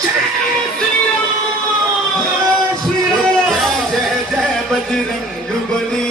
जय जय बजरंग बली,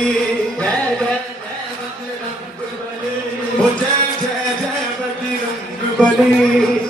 जय जय जय बजरंग बली, ओ जय जय जय बजरंग बली,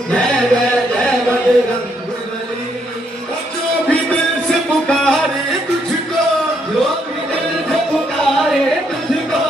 जय जय जय बजरंग बली। ओ जो भी दिल से पुकारे तुझको, जो भी दिल से पुकारे तुझको,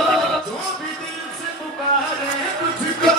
जो भी दिल से पुकारे तुझको,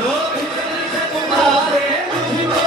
जो भी दिल से पुकारे तुझको,